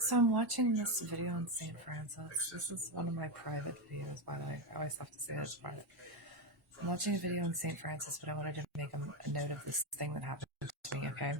So I'm watching this video on St. Francis. This is one of my private videos, by the way. I always have to say that's private. I'm watching a video on St. Francis, but I wanted to make a note of this thing that happened to me, okay?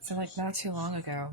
So, like, not too long ago,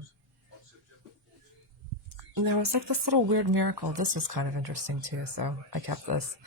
there was, like, this little weird miracle. This was kind of interesting, too, so I kept this.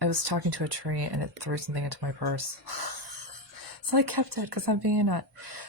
I was talking to a tree, and it threw something into my purse. So I kept it, because I'm being a nut.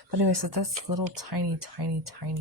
But anyway, so this little tiny,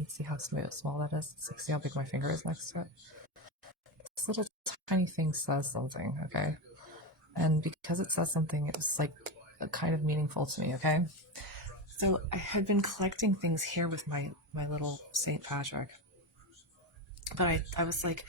see how small that is? It's like, see how big my finger is next to it? This little tiny thing says something, okay? And because it says something, it was like kind of meaningful to me, okay? So I had been collecting things here with my little St. Patrick. But I was like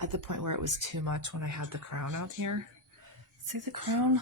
at the point where it was too much when I had the crown out here. See the crown?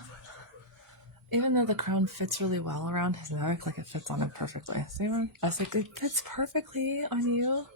Even though the crown fits really well around his neck, like it fits on him perfectly. See, I was like, it fits perfectly on you.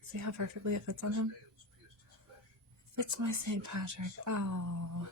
See how perfectly it fits on him? It fits my St. Patrick. Oh.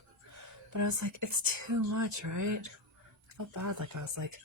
But I was like, it's too much, right? I felt bad. Like, I was like,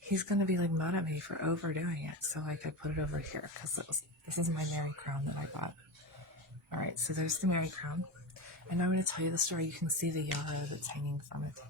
he's going to be, like, mad at me for overdoing it. So, like, I put it over here because this is my Mary crown that I bought. All right, so there's the Mary crown. And I'm going to tell you the story. You can see the yellow that's hanging from it.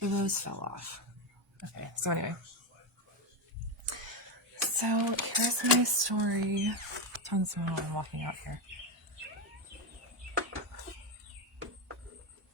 The rose fell off. Okay, so anyway. So, here's my story. Tons of when I'm walking out here.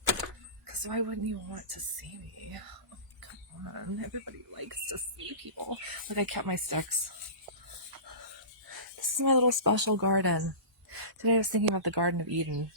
Because why wouldn't you want to see me? Oh, come on. Everybody likes to see people. Like, I kept my sticks. This is my little special garden. Today I was thinking about the Garden of Eden.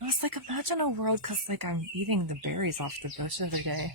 I was like, imagine a world, because, like, I'm eating the berries off the bush every day.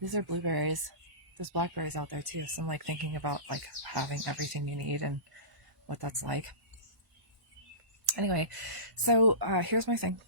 These are blueberries. There's blackberries out there, too. So I'm, like, thinking about, like, having everything you need and what that's like. Anyway, so here's my thing.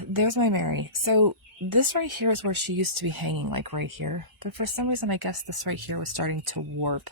There's my Mary. So this right here is where she used to be hanging, like right here. But for some reason, I guess this right here was starting to warp.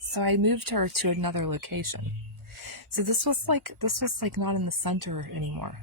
So I moved her to another location. So this was like not in the center anymore.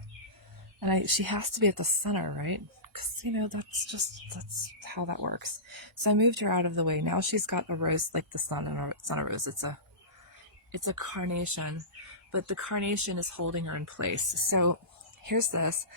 And she has to be at the center, right? Because, you know, that's how that works. So I moved her out of the way. Now she's got a rose like the sun, and it's not a rose. It's a carnation, but the carnation is holding her in place. So here's this.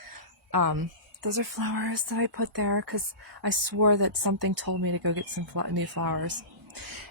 Those are flowers that I put there because I swore that something told me to go get some new flowers.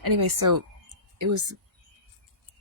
Anyway, so it was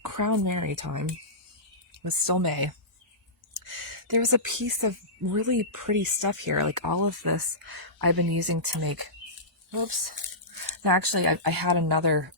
Crown Mary time. It was still May. There was a piece of really pretty stuff here. Like all of this I've been using to make, whoops. No, actually I had another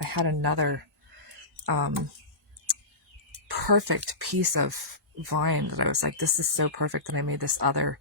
perfect piece of vine that I was like, this is so perfect, that I made this other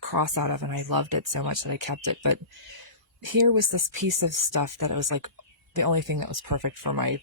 cross out of, and I loved it so much that I kept it. But here was this piece of stuff that it was like the only thing that was perfect for my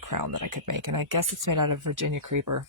crown that I could make. And I guess it's made out of Virginia creeper.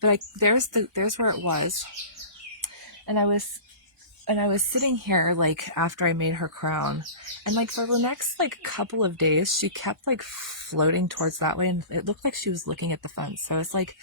But there's where it was. And I was sitting here, like, after I made her crown, and, like, for the next, like, couple of days, she kept, like, floating towards that way, and it looked like she was looking at the fence. So I was like,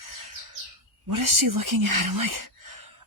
what is she looking at? I'm like,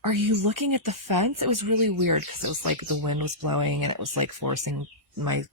are you looking at the fence? It was really weird, because it was, like, the wind was blowing, and it was, like, forcing my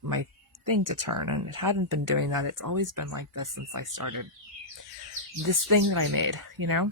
thing to turn, and it hadn't been doing that. It's always been like this since I started this thing that I made, you know?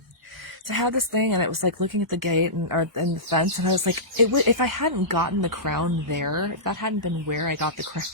To have this thing, and it was like looking at the gate and the fence, and I was like, if I hadn't gotten the crown there, if that hadn't been where I got the crown,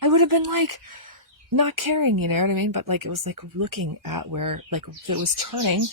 I would have been like not caring, you know what I mean? But like it was like looking at where, like, it was turning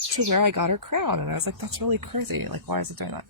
to where I got her crown, and I was like, that's really crazy. Like, why is it doing that?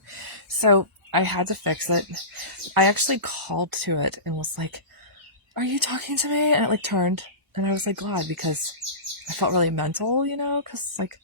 So I had to fix it. I actually called to it and was like, are you talking to me? And it like turned, and I was like glad, because I felt really mental, you know, because like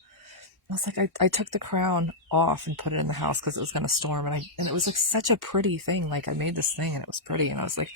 I was like, I took the crown off and put it in the house because it was going to storm. And it was like such a pretty thing. Like I made this thing and it was pretty. And I was like,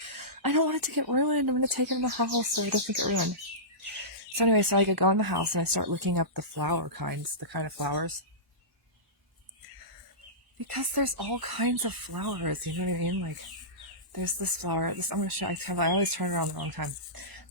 I don't want it to get ruined. I'm going to take it in the house so it doesn't get ruined. So anyway, so I could go in the house and I start looking up the flower kinds, the kind of flowers. Because there's all kinds of flowers, you know what I mean? Like there's this flower. I'm going to show you. I always turn around the wrong time.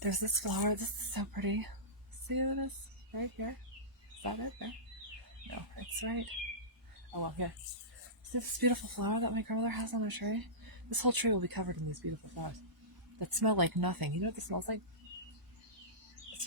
There's this flower. This is so pretty. See what it is? Right here. Is that it? There? No, it's right. Oh, well, yeah. See this beautiful flower that my grandmother has on her tree? This whole tree will be covered in these beautiful flowers that smell like nothing. You know what this smells like?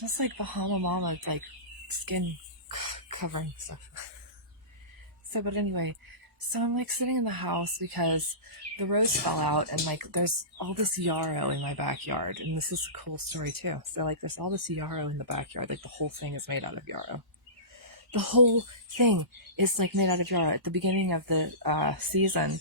just like Bahama Mama, like skin covering stuff. So, but anyway, so I'm like sitting in the house because the rose fell out, and like there's all this yarrow in my backyard, and this is a cool story too. So like there's all this yarrow in the backyard, like the whole thing is made out of yarrow. The whole thing is like made out of yarrow. At the beginning of the season,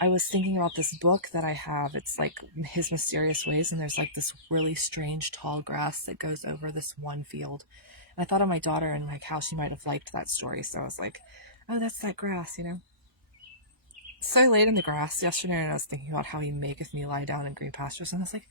I was thinking about this book that I have. It's like His Mysterious Ways, and there's like this really strange tall grass that goes over this one field. And I thought of my daughter and like how she might have liked that story. So I was like, oh, that's that grass, you know? So I laid in the grass yesterday, and I was thinking about how He maketh me lie down in green pastures. And I was like,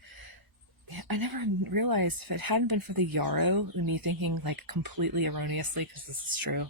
I never realized, if it hadn't been for the yarrow, me thinking like completely erroneously, because this is true,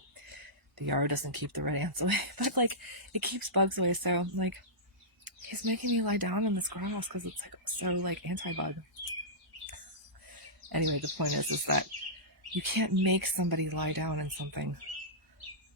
the yarrow doesn't keep the red ants away, but like it keeps bugs away. So I'm like, He's making me lie down in this grass because it's like so like anti-bug. Anyway, the point is that you can't make somebody lie down in something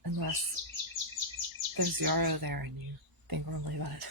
unless there's yarrow there and you think wrongly about it.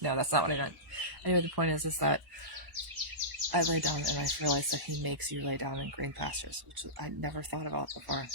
No, that's not what I meant. Anyway, the point is that I lay down and I realized that He makes you lay down in green pastures, which I never thought about before. I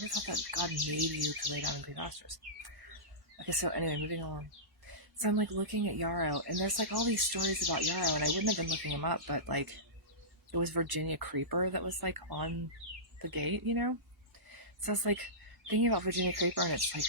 never thought that God made you to lay down in green pastures. Okay, so anyway, moving along. So I'm like looking at yarrow, and there's like all these stories about yarrow, and I wouldn't have been looking them up, but like it was Virginia creeper that was like on the gate, you know? So I was like thinking about Virginia creeper, and it's like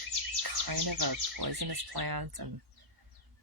kind of a poisonous plant, and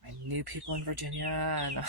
I knew people in Virginia, and I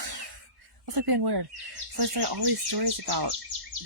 was like being weird. So I said all these stories about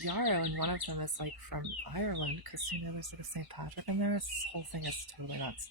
yarrow, and one of them is like from Ireland, because you know there's like a St. Patrick in there. This whole thing is totally nuts.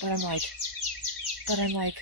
But I'm like,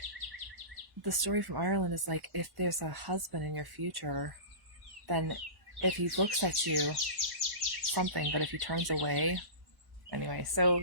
the story from Ireland is like, if there's a husband in your future, then if he looks at you, something, but if he turns away, anyway, so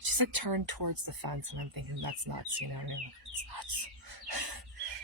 she's like turned towards the fence, and I'm thinking, that's nuts, you know, and it's nuts.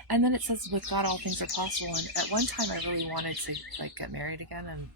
And then it says, with God all things are possible, and at one time I really wanted to like get married again, and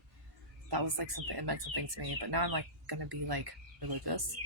that was like something, it meant something to me, but now I'm like gonna be like religious,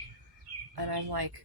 and I'm like,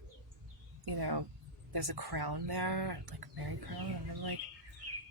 you know, there's a crown there, like a married crown, and I'm like,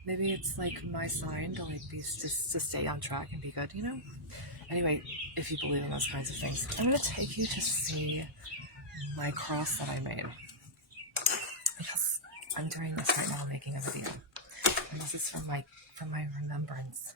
maybe it's like my sign to like be just to stay on track and be good, you know? Anyway, if you believe in those kinds of things, I'm gonna take you to see my cross that I made, because I'm doing this right now, making a video, and this is from my remembrance.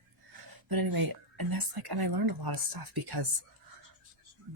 But anyway, and that's like, and I learned a lot of stuff, because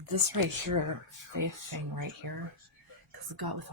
this right here, faith thing right here, because God, with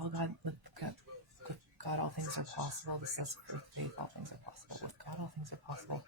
God all things are possible. This says, with faith all things are possible. With God all things are possible.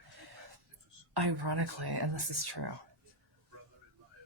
Ironically, and this is true,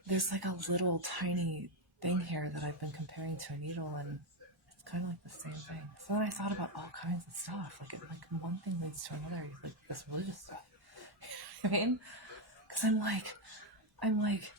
there's like a little tiny thing here that I've been comparing to a needle, and it's kind of like the same thing. So then I thought about all kinds of stuff. Like one thing leads to another, like this religious stuff. I mean, because I'm like,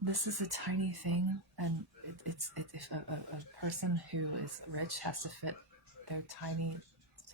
this is a tiny thing, and if a person who is rich has to fit their tiny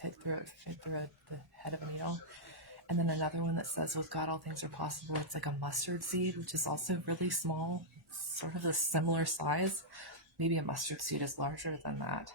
fit through the head of a needle, and then another one that says, with God all things are possible. It's like a mustard seed, which is also really small, sort of a similar size. Maybe a mustard seed is larger than that.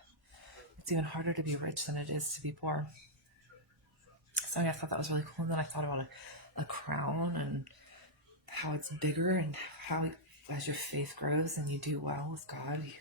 It's even harder to be rich than it is to be poor. So I thought that was really cool. And then I thought about a crown, and how it's bigger, and how as your faith grows and you do well with God, you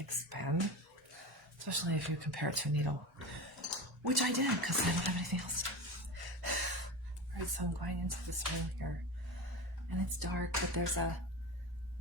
expand, especially if you compare it to a needle, which I did, because I don't have anything else to do. Alright, so I'm going into this room here, and it's dark, but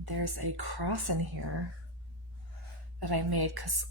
there's a cross in here that I made, because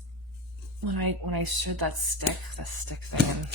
when I showed the stick thing, and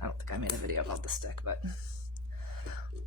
I don't think I made a video about the stick, but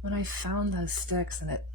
when I found those sticks, and it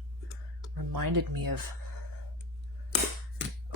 reminded me of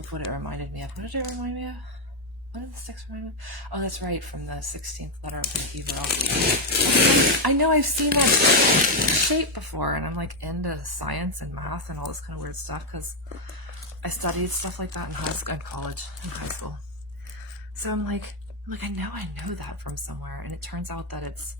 what it reminded me of. What did it remind me of? What did the sticks remind me of? Oh, that's right, from the 16th letter of the Hebrew alphabet. I know I've seen that shape before, and I'm like into science and math and all this kind of weird stuff, because I studied stuff like that in high school. So I'm like, I know that from somewhere, and it turns out that it's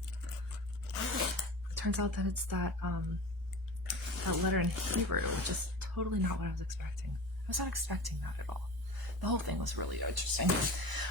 that letter in Hebrew, which is totally not what I was expecting. I was not expecting that at all. The whole thing was really interesting.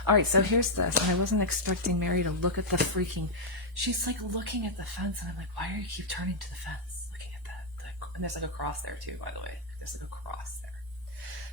All right, so here's this, and I wasn't expecting Mary to look at the freaking. She's like looking at the fence, and I'm like, why do you keep turning to the fence, looking at the And there's like a cross there too, by the way. There's like a cross there.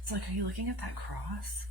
It's like, are you looking at that cross?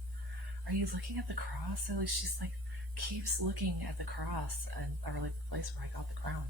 Are you looking at the cross? So like she's like keeps looking at the cross and or like the place where I got the crown.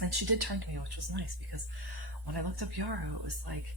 And she did turn to me, which was nice because when I looked up Yarrow, it was like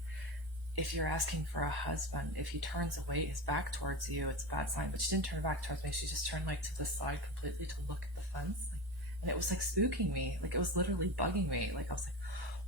if you're asking for a husband, if he turns away his back towards you, it's a bad sign. But she didn't turn her back towards me. She just turned like to the side completely to look at the fence. Like, and it was like spooking me. Like it was literally bugging me. Like I was like,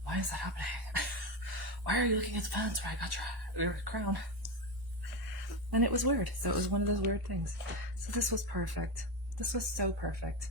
why is that happening? Why are you looking at the fence where I got your crown? And it was weird. So it was one of those weird things. So this was perfect. This was so perfect.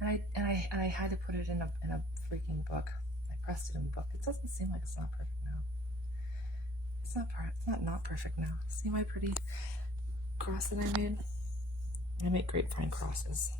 And I had to put it in a freaking book. I pressed it in a book. It doesn't seem like it's not perfect now. It's not perfect now. See my pretty cross that I made? I make grapevine crosses.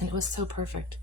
And it was so perfect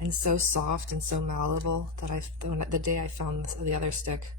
and so soft and so malleable that the day I found the other stick,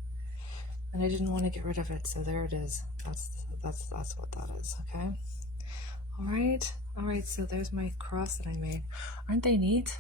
and I didn't want to get rid of it, so there it is. That's what that is, okay? All right, so there's my cross that I made. Aren't they neat?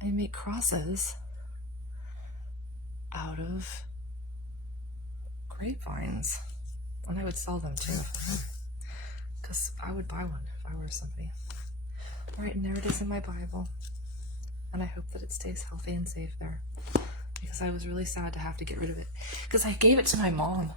I make crosses out of grapevines, and I would sell them too, because I would buy one if I were somebody. All right, and there it is in my Bible, and I hope that it stays healthy and safe there, because I was really sad to have to get rid of it, because I gave it to my mom.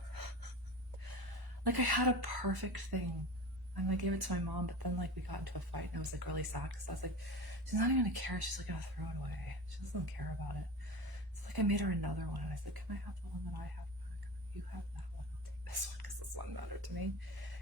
Like I had a perfect thing, and I gave it to my mom, but then like we got into a fight, and I was like really sad, because I was like, she's not even gonna care. She's like gonna throw it away. She doesn't care about it. So like I made her another one, and I said, can I have the one that I have back? You have that one. I'll take this one because this one mattered to me,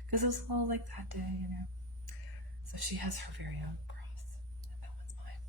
because it was all like that day, you know. So she has her very own cross, and that one's mine.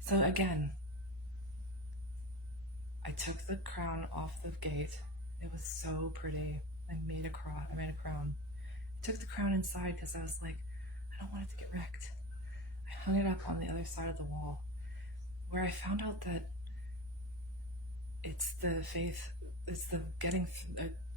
So again, I took the crown off the gate. It was so pretty. I made a crown. I took the crown inside because I was like, I don't want it to get wrecked. I hung it up on the other side of the wall, where I found out that it's the faith, it's the getting,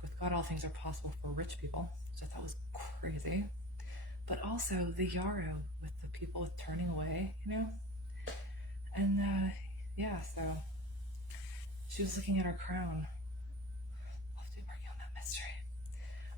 with God all things are possible for rich people, which I thought was crazy. But also the yarrow with the people with turning away, you know? And yeah, so she was looking at her crown. I'll have to be working on that mystery.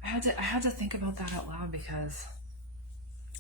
I had to think about that out loud, because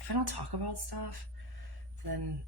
if I don't talk about stuff, then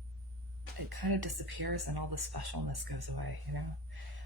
it kind of disappears and all the specialness goes away, you know?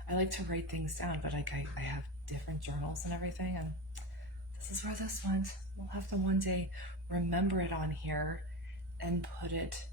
I like to write things down, but like I have different journals and everything, and this is where this went. We'll have to one day remember it on here and put it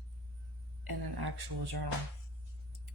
in an actual journal.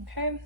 Okay?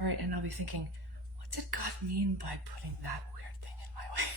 All right, and I'll be thinking, what did God mean by putting that weird thing in my way?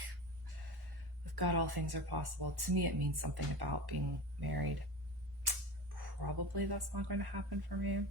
With God, all things are possible. To me, it means something about being married. Probably that's not going to happen for me.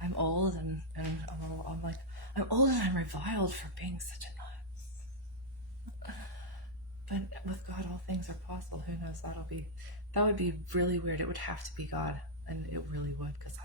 I'm old and I'm old and I'm reviled for being such a nut. But with God, all things are possible. Who knows? That would be really weird. It would have to be God, and it really would, because